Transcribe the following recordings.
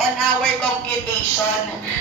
on our computation.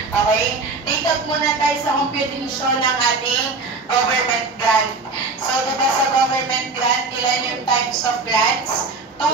Okay? Take out muna tayo sa computation ng ating government grant. So, diba sa government grant, ilan yung types of grants? 2.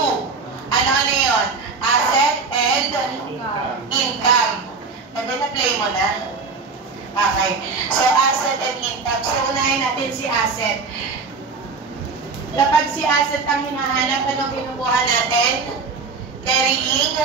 Ano yun? Asset and income. Na-play mo na? Okay. So, asset and income. So, unahin natin si asset. Kapag si asset ang hinahanap, anong kinukuha natin? Carrying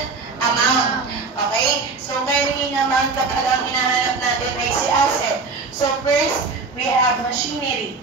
amount. Okay? So, carrying amount kapag ang hinahanap natin ay si asset. So, first, we have machinery.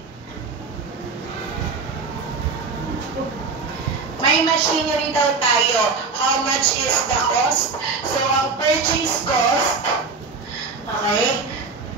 May machinery daw tayo. How much is the cost? So, ang purchase cost, okay?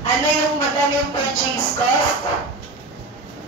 Ano yung magkano yung purchase cost?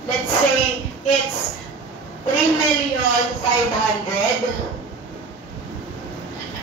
Let's say, it's 3,500,000.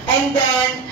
And then,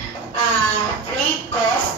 freight cost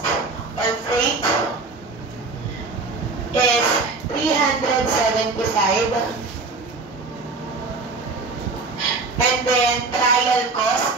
or freight is 375. And then, trial cost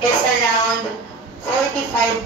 is around 45,000.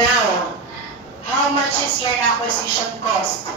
Now, how much is your acquisition cost?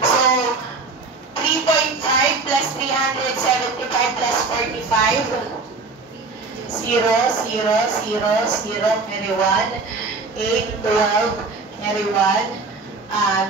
So, 3.5 plus 375 plus 45. 0, 0, 0, 0, carry 1. 8, 12, carry 1. 9.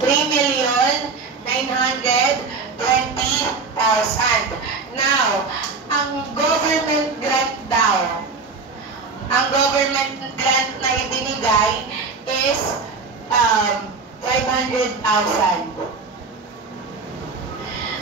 3,920,000. Now, ang government grant daw, ang government grant na ibinigay is 500,000.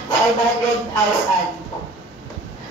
500,000.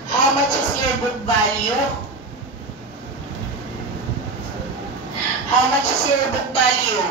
How much is your book value? How much is your book value?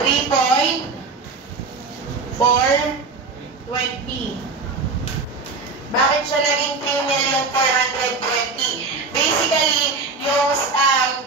3.420. Bakit siya naging 3,420,000? Basically, yung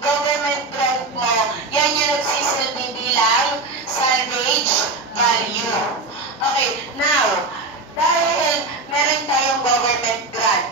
government grant mo, yan yung nagsisilbi bilang salvage value. Okay, now, dahil meron tayong government grant,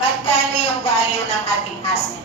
magkano yung value ng ating asset?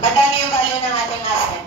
Magkano yung value ng ating asset?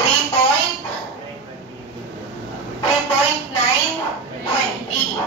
3.920.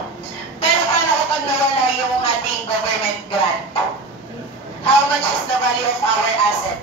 Pero paano kapag nawala yung ating government grant? How much is the value of our asset?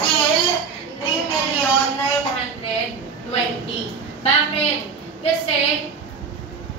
Still, 3,920,000. Bakit? Kasi,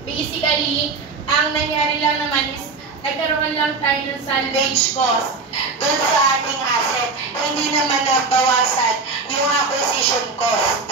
basically, ang nangyari lang naman is nagkaroon lang tayo ng salvage cost doon sa ating asset. Hindi naman nabawasan yung acquisition cost.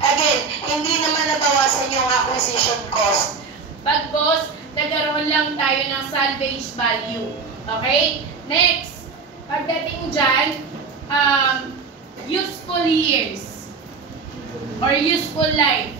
Again, hindi naman nabawasan yung acquisition cost. Bagkos, nagkaroon lang tayo ng salvage value. Okay? Next, pagdating dyan, useful years or useful life.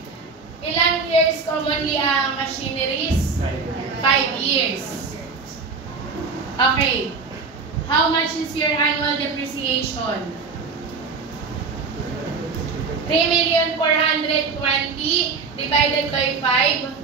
Ilang years commonly ang machineries? 5 years. Okay. How much is your annual depreciation? 3,420,000 divided by 5.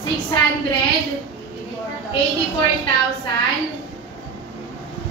684,000.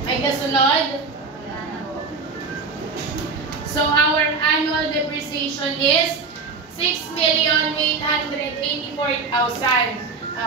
May kasunod? So, our annual depreciation is 6,884,000.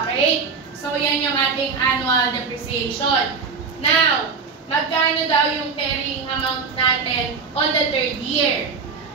Okay? So, yan yung ating annual depreciation. Now, magkano daw yung carrying amount natin on the 3rd year?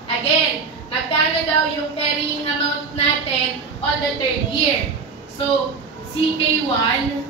Again, magkano daw yung carrying amount natin on the 3rd year? So, CK1,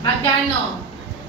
magkano?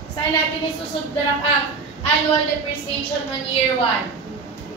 Saan natin isusubtract ang annual depreciation on year 1?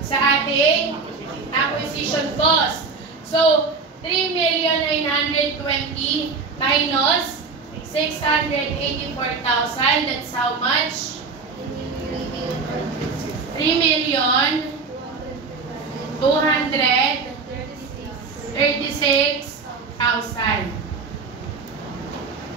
Sa ating acquisition cost. So, 3,920,000 minus 684,000. That's how much? 3,236,000.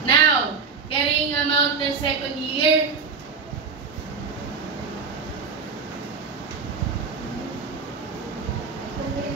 Now, carrying amount ng 2nd year,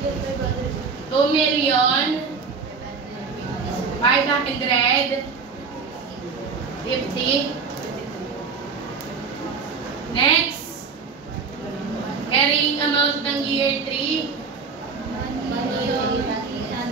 2,550,000. Next, carrying amount ng year 3,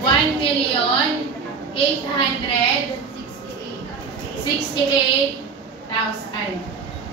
1,868,000.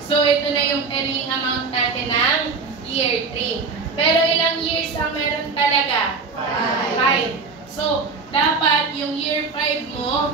So, ito na yung carrying amount natin ng year 3. Pero ilang years ang meron talaga? 5. So, dapat yung year 5 mo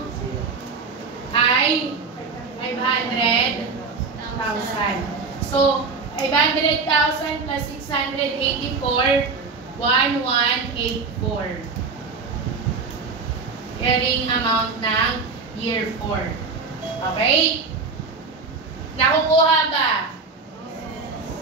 ay 500,000. So, 500,000 plus 684, 1,184. Carrying amount ng year 4. Okay? Nakukuha ba?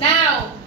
Now,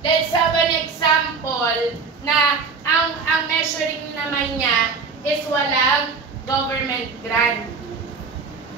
let's have an example na ang measuring naman niya is walang government grant.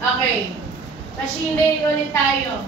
Okay. Machinery ulit tayo.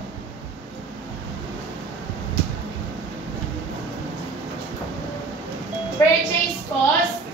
Purchase cost.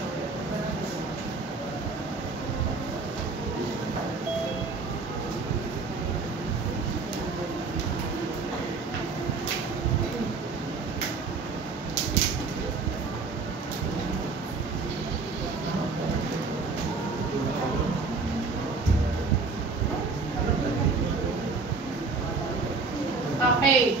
Okay.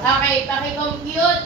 Okay, paki-compute.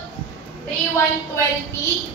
3,120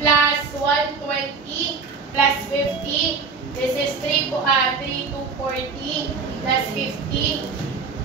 plus 120 plus 50. This is 3,240 plus 50.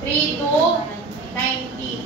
3,290.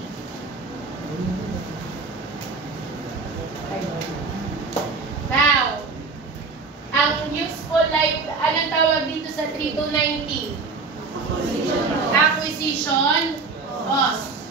Now, ang useful life, anong tawag dito sa 3,290? Acquisition cost.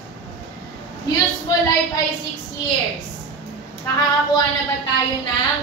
Useful life ay 6 years. Nakakakuha na ba tayo ng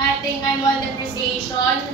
ating annual depreciation?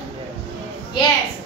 Yes.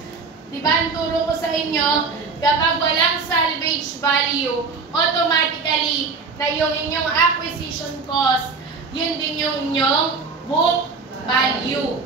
Diba ang turo ko sa inyo, kapag walang salvage value, automatically na yung inyong acquisition cost, yun din yung inyong book value.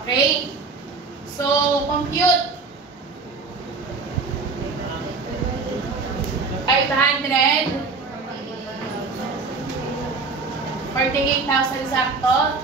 Okay? So, compute. 48,000 sakto.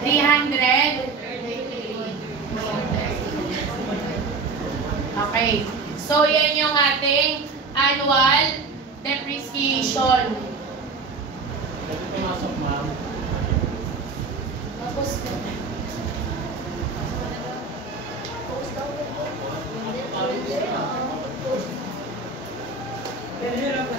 300. Okay. So, yan yung ating annual depreciation.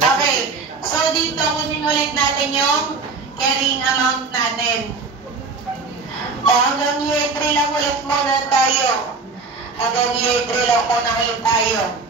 Okay, so dito kunin ulit natin yung carrying amount natin. O, hanggang year 3 lang ulit muna tayo. Hanggang year 3 lang muna ulit tayo.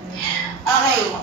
Okay.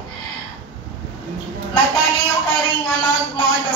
Magkano yung carrying amount mo on the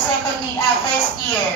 first year?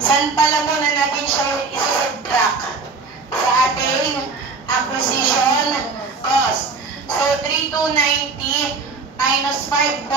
Saan pala muna natin siya isi-subtract? Sa ating acquisition cost. So, 3,290 minus 54,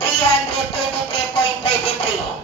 323.33.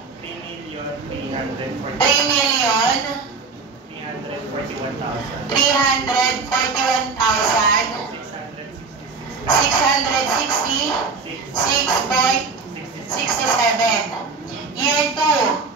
3,341,666.67. Year 2.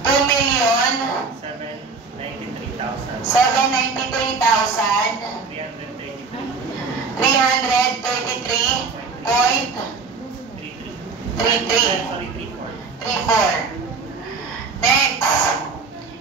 2,793,333.34. Next,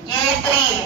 year 3.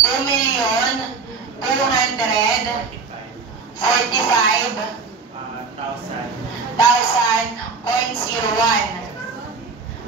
2,245,000.01.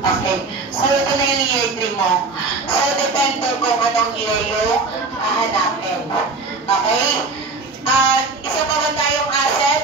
Okay. So, ito na yung year 3 mo. So, depende kung anong year yung hahanapin. Okay? Isa pa ba tayong asset?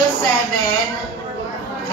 2741.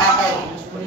Okay.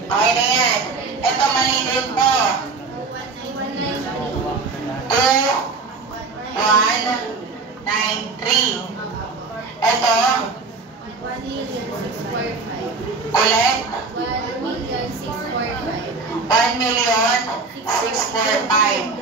Okay na yan. Ito mali din po. 2193. Ito. Ulit. 1,645,000.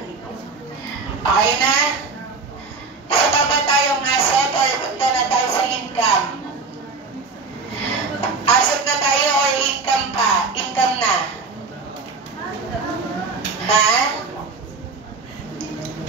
Okay na? Isa pa ba tayong asset or punta na tayo sa income? Asset na tayo or income pa? Income na. Ha?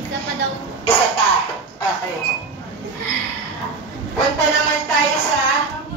Isa pa daw. Isa pa. Okay. Punta naman tayo sa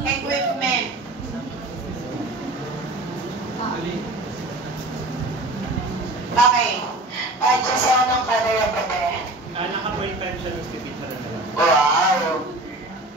equipment. Okay. Adjust ako ng camera pa eh. Naka-point siya ng stipid na lang. Wow!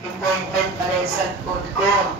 Important pala yung cellphone ko.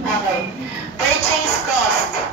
Okay. Purchase cost.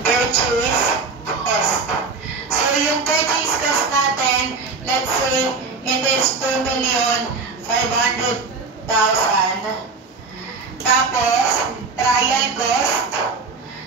Purchase cost. So, yung purchase cost natin, let's say, it is 2,500,000. Tapos, trial cost,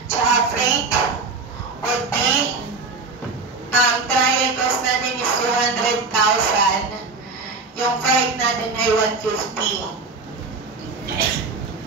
tsaka freight, would be, trial cost natin is 200,000. Yung freight natin ay 150.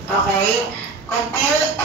Okay? Compute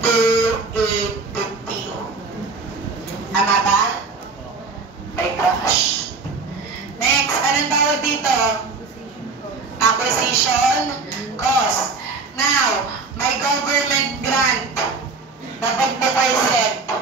2,850. Tama ba? My gosh. Next, anong tawag dito? Acquisition cost. Now, may government grant na 50%.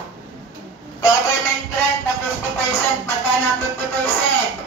Government grant na 50%. Magkano ang 50%?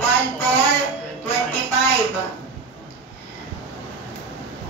1,425.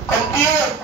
Compute.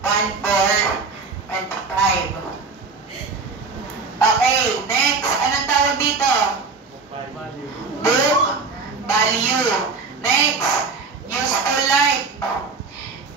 1,425. Okay, next. Anong tawag dito? Book value. Next, useful life.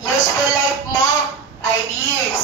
Useful life mo, 5 years.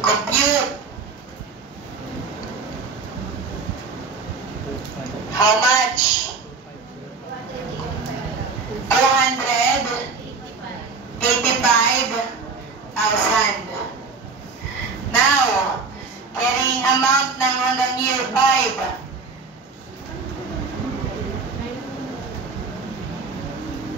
Compute. How much? 285,000. Now, carrying amount ng hanggang year 5.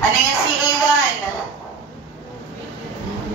Ano yung CA1?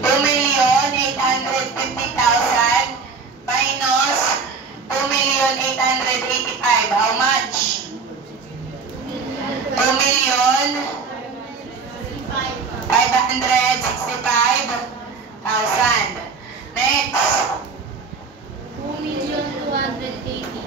2,850,000 minus 2,885,000. How much? 2,565,000. Next. 2,280,000.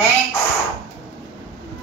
Next.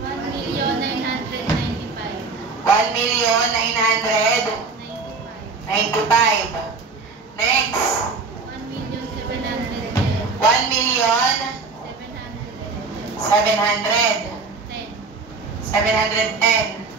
1,995,000. 1,995,000. Next. 1,710,000. 1,710,000.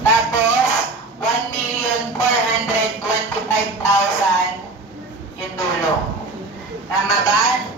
Tapos, 1,425,000 yung dulo. Tama ba?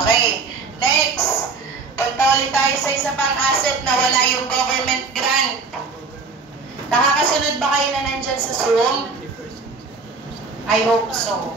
Okay. Next. Punta ulit tayo sa isa pang asset na wala yung government grant. Nakakasunod ba kayo na nandyan sa Zoom? I hope so.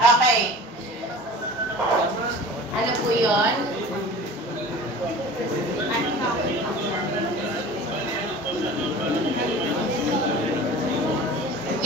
Okay. Ano po yun?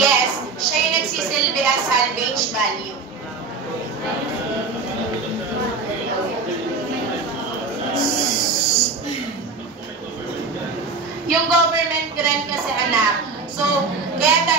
Yes, siya yung nagsisilbi as salvage value. Yung government grant kasi anak, so, kaya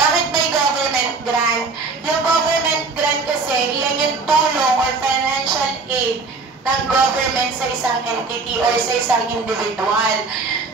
bakit may government grant? Yung government grant kasi, yan yung tulong or financial aid ng government sa isang entity or sa isang individual.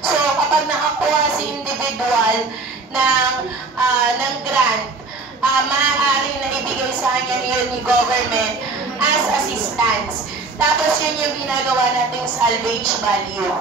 So, kapag nakakuha si individual ng grant, maaari na ibigay sa kanya yun ni government as assistance. Tapos yun yung ginagawa nating salvage value.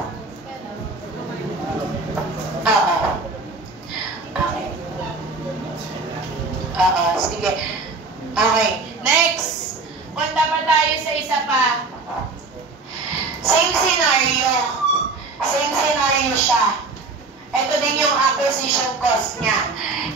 acquisition cost niya.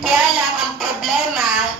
Kaya lang, ang problema,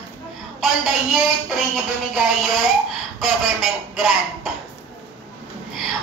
on the year 3, ibinigay yung government grant.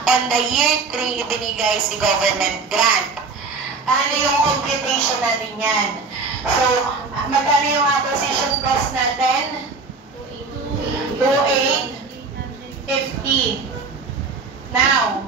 On the year 3, ibinigay si government grant. Ano yung computation natin yan? So, magkano yung acquisition cost natin? 2,850. Now,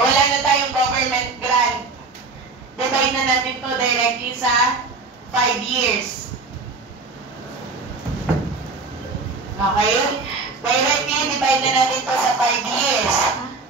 wala na tayong government grant. Divide na natin to directly sa 5 years. Okay? Directly, divide na natin to sa 5 years.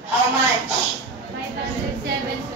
How much? 570,000.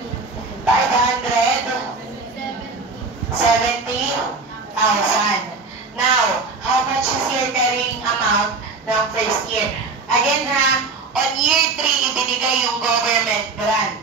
Now, how much is your carrying amount ng first year? Again ha, on year 3, ibinigay yung government grant.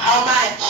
How much?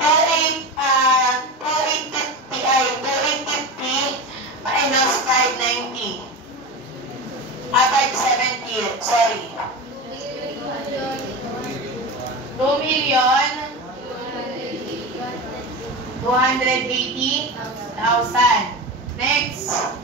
2,850 minus 590. 570, sorry. 2,280,000. Next,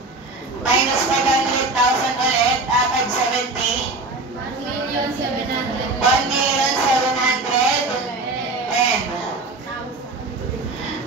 minus 500,000 ulit, 570. 1,710,000.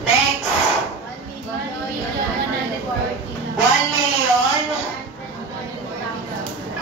Next, 1,000,000.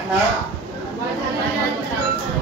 Ano?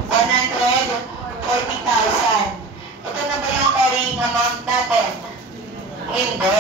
140,000. Ito na ba yung carrying amount natin? Hindi.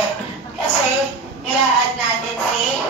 Kasi, i-add natin si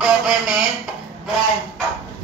government grant,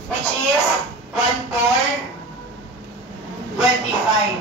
which is 1,425.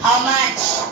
How much?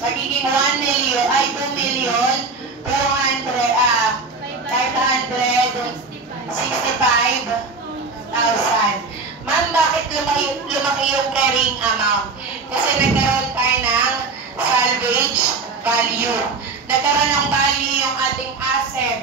Magiging 2,565,000. Ma'am, bakit lumaki yung carrying amount? Kasi nagkaroon tayo ng salvage value. Nagkaroon ng value yung ating asset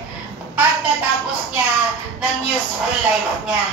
pagkatapos niya ng useful life niya.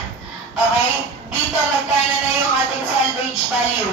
Okay? Dito, magkano na yung ating salvage value?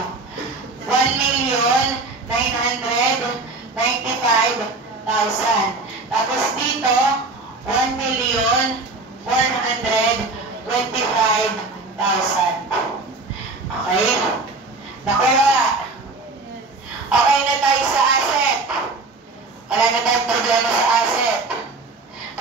1,995,000. Tapos dito, 1,425,000. Okay? Nakuha. Okay na tayo sa asset. Wala na tayong problema sa asset.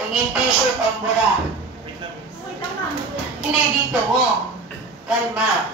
Tingin t-shirt o bura. Hindi dito mo. Kalma.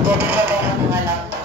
Dodododod na nga lang to.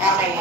Okay.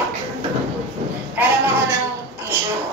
Karam ako ng tissue.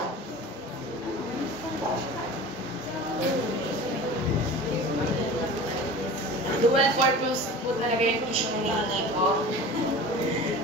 Dual purpose po talaga yung tissue na hinihingi ko.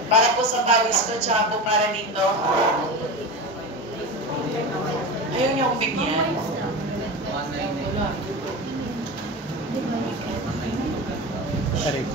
Para po sa pawis ko, tsaka po para dito. Ayaw niyo akong bigyan. Sorry.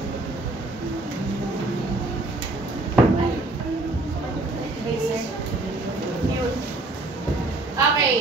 Okay.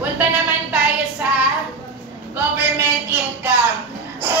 Punta naman tayo sa government income. So,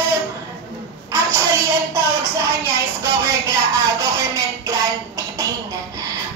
actually, ang tawag sa kanya is government grant bidding.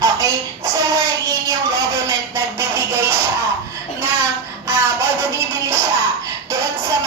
Okay? So, wherein yung government nagbibigay siya ng, o bumibili siya doon sa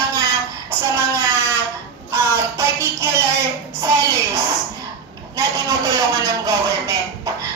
mga particular sellers na tinutulungan ng government.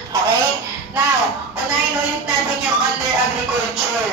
Okay? Now, unahin ulit natin yung under agriculture.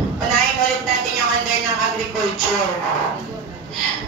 Unahin ulit natin yung under ng agriculture.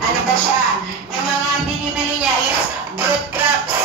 Ano ba siya? Yung mga binibili niya is root crops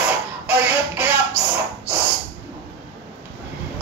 or root crops.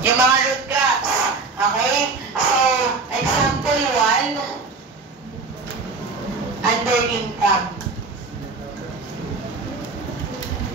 Yung mga root crops. Okay? So, example 1, under income.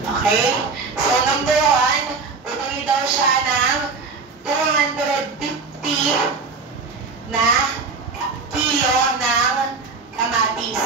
Okay? So, number 1, bumili daw siya na kilo ng kamatis,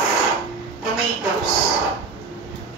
tomatoes.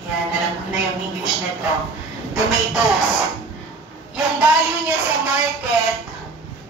Yan, alam ko na yung English nito. Tomatoes. Yung value niya sa market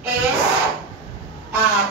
is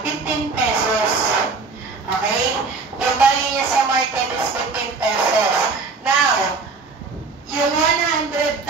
15 pesos. Okay? Yung value niya sa market is 15 pesos. Now, yung 100,000,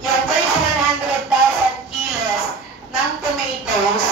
yung first 100,000 kilos ng tomatoes,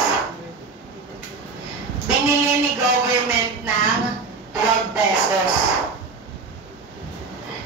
binili ni government ng 12 pesos.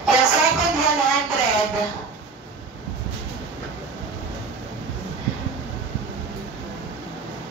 Yung second 100,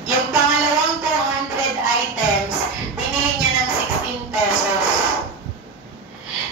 yung pangalawang 200 items, binili niya ng 16 pesos.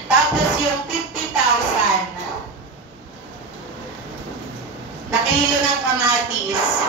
Tapos yung 50,000 na kilo ng kamatis,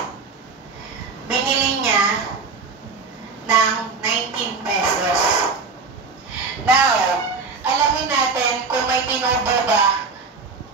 binili niya ng 19 pesos. Now, alamin natin kung may tinubo ba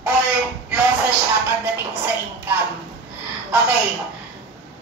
or losses siya pagdating sa income. Okay.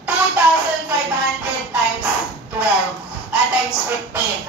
2,500 times 12, times 15.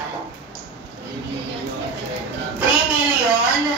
3,750,000.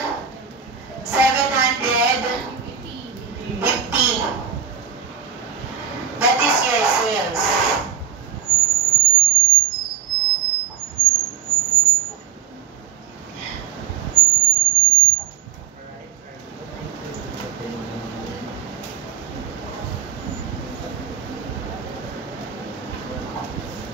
That is your sales.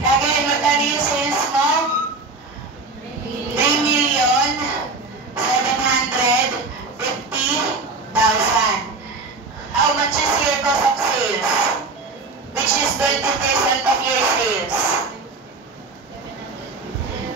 Again, magkano yung sales mo? 3,750,000. How much is your cost of sales? Which is 20% of your sales?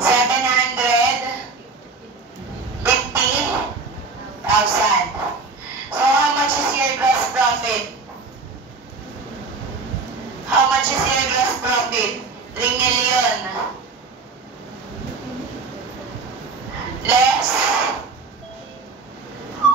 750,000. So how much is your gross profit? How much is your gross profit? 3 million. Less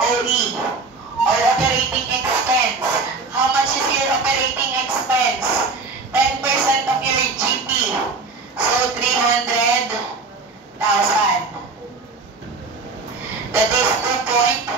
OE or operating expense. How much is your operating expense? 10% of your GP. So 300,000. That is 2.7.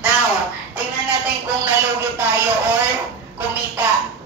Now, tingnan natin kung nalugi tayo or kumita.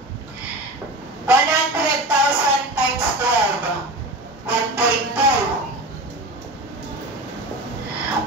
100,000 times 12, 1.2.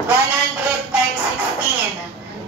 100 times 16,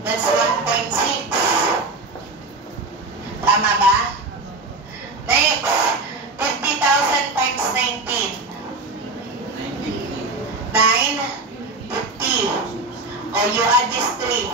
that's 1.6. Tama ba? Next, 50,000 times 19. 950. Oh, you add this 3.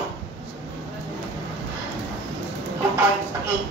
2.8.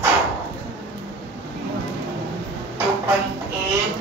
2.8.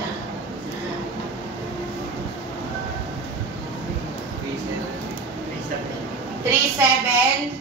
3,750.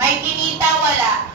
May kinita, wala.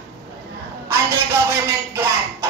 Under government grant,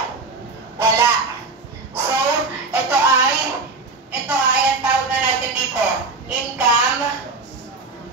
wala. So, ito ay ang tawag na natin dito, income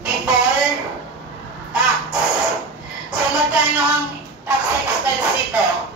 before tax. So, magkano ang tax expense nito?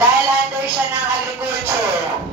Dahil under siya ng agriculture,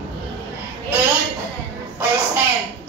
8%.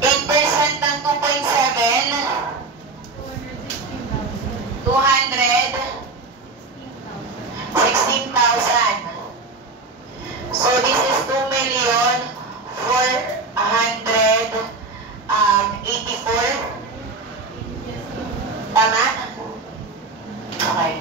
8% ng 2.7, 216,000. So this is 2,484,000. Tama? Okay.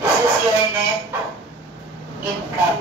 This is your net income.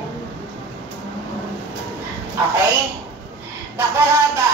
Okay? Nakuha ba?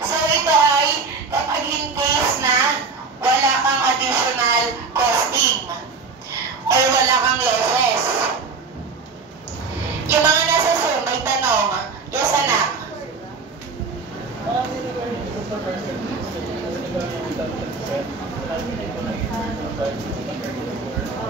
So ito ay kapag in case na wala kang additional costing or wala kang losses. Yung mga nasa Zoom, may tanong. Yes, anak?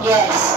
Yes.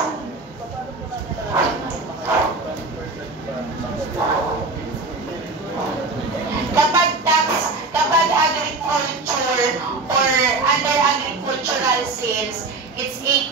Kapag agriculture or under agricultural sales, it's 8%.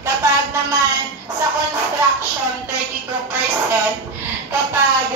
Kapag naman sa construction, 32%. Kapag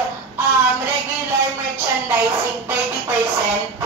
regular merchandising, 30%.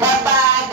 Kapag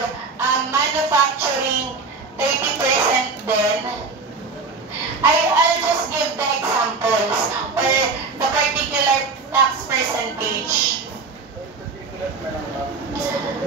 manufacturing, 30% din. I'll just give the examples or the particular tax percentage.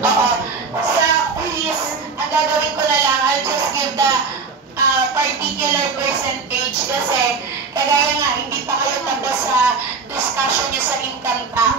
Oo. Sa quiz, ang gagawin ko na lang, I'll just give the particular percentage kasi kagaya nga, hindi pa kayo tapos sa discussion nyo sa income tax.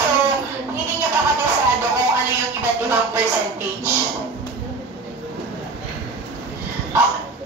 So, hindi nyo pa kabisado kung ano yung iba't ibang percentage.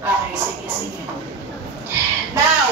Okay, sige. Now,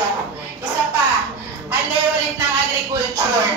isa pa, under ulit ng agriculture.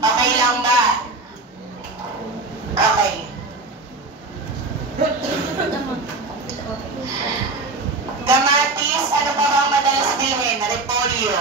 Okay lang ba? Okay. Kamatis, ano pa bang madalas bilhin? Repolyo.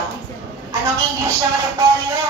Anong English ng repolyo?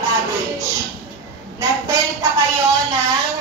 Cabbage. Nagbenta kayo ng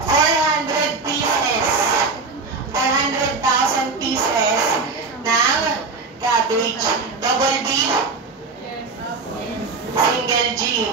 400 pieces. 400,000 pieces ng cabbage. Double B? Yes. Single G.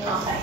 Okay.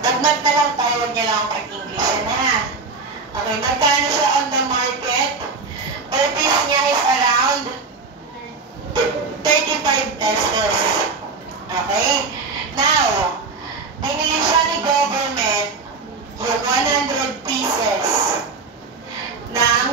Dagdag na lang tayo, huwag niya lang ang pag-English na. Okay, magkano siya on the market? Per piece niya is around 35 pesos. Okay? Now, binili siya ni government yung 100 pieces ng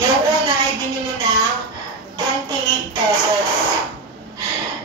yung una ay binili ng 28 pesos.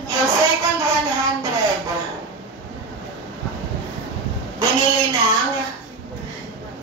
Yung second 100 binili ng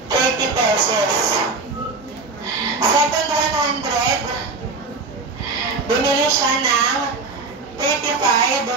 30 pesos. Second 100 binili siya ng 35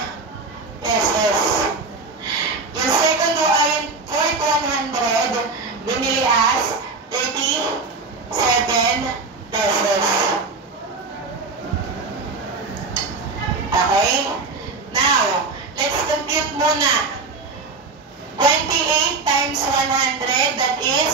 pesos. Yung second fourth 100 binili as 37 pesos. Okay? Now, let's compute muna. 28 times 100, that is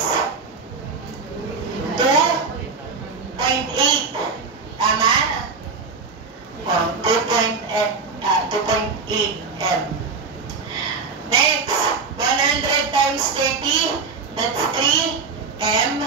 2.8. Tama? 2.8 M. Next, 100 times 30, that's 3 M.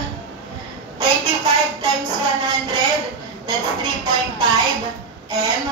35 times 100, that's 3.5 M.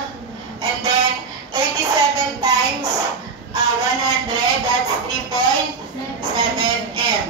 And then 37 times 100, that's 3.7 M.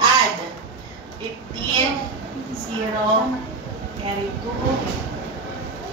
Add 15, 0, carry 2,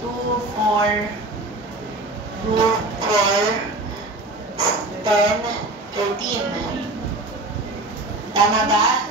2, 4, 2, 4, 10, 13. Tama ba?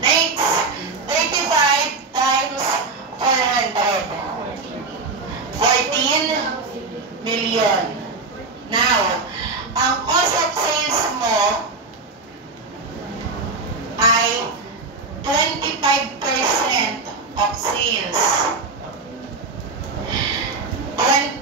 Next, 35 times 400. 14 million. Now, ang cost of sales mo ay 25% of sales.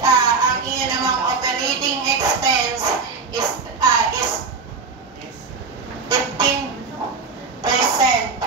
Ang iyo namang operating expense is 15%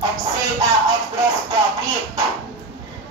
of gross profit.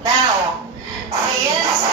Now, sales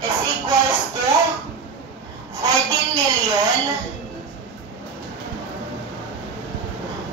is equals to 14 million.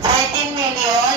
14 million.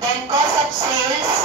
Then cost of sales,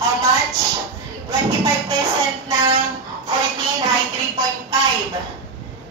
how much? 25% ng 14 ay 3.5.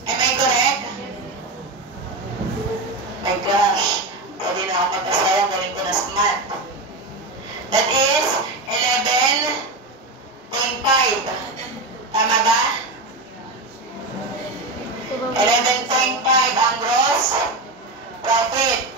Am I correct? My gosh. Pwede na ako magkasaya. Galing ko na sa math. That is 11.5. Tama ba? 11.5 ang gross profit.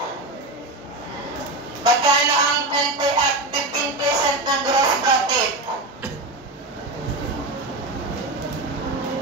Magkano ang 15% ng gross profit?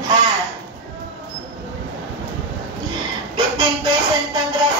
Ha? 15% ng gross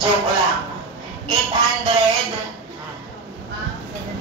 Joke lang. 800.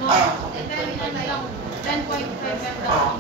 Oh. 10.5. Oh.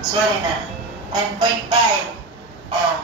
Sorry na. 10.5. Oh.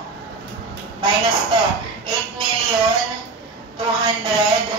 Minus to. 8,200,000.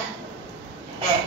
Eh.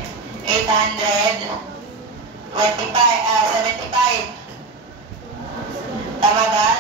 75. Tama ba?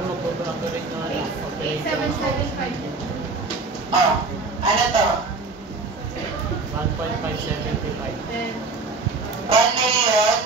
Ano mag-operate na rin? 8775. Oh. Ano to? 1.575. 1,000,000.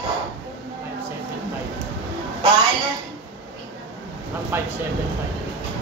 575. 575.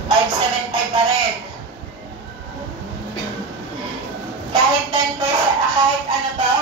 575 pa rin. Kahit 10%, kahit ano to?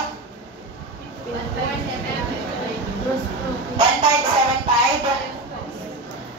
1,575?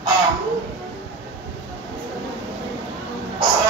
Oh. So,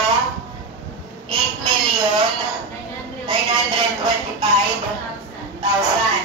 8,925,000.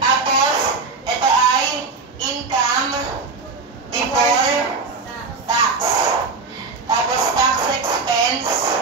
Tapos, ito ay income before tax. Tapos, tax expense,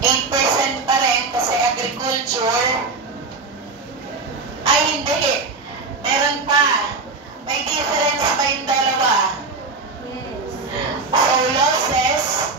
8% pa rin kasi agriculture. Ay, hindi. Meron pa. May difference pa yung dalawa. So, losses.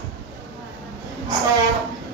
So,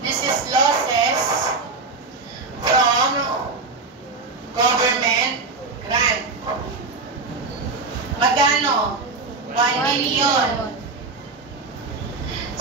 this is losses from government grant. Magkano? 1 million.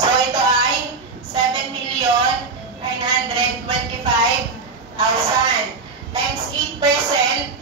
So, ito ay 7,925,000 times 8%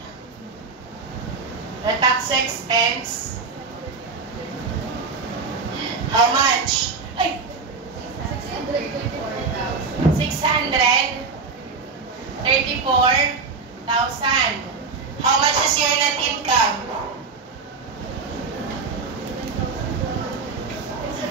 the tax expense. How much? Ay! 634,000. How much is your net income?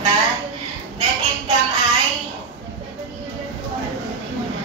Ha? Net income ay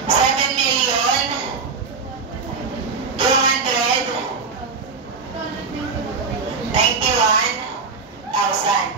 7,291,000.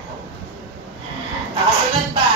Nakasunod pa.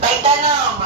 May tanong.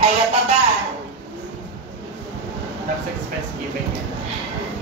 Kaya pa ba? Tax expense given yan.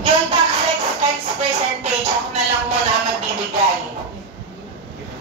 Yung tax expense percentage, ako na lang muna ang magbibigay.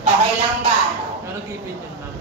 Okay lang ba? Pero given yan, ma'am.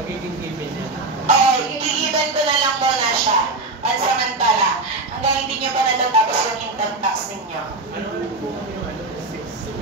Magiging given yan. Oo, i-given ko na lang muna siya. Pansamantala. Hanggang hindi nyo pa natatapos yung income tax ninyo. Ano po yung 6?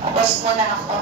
Tapos muna ako.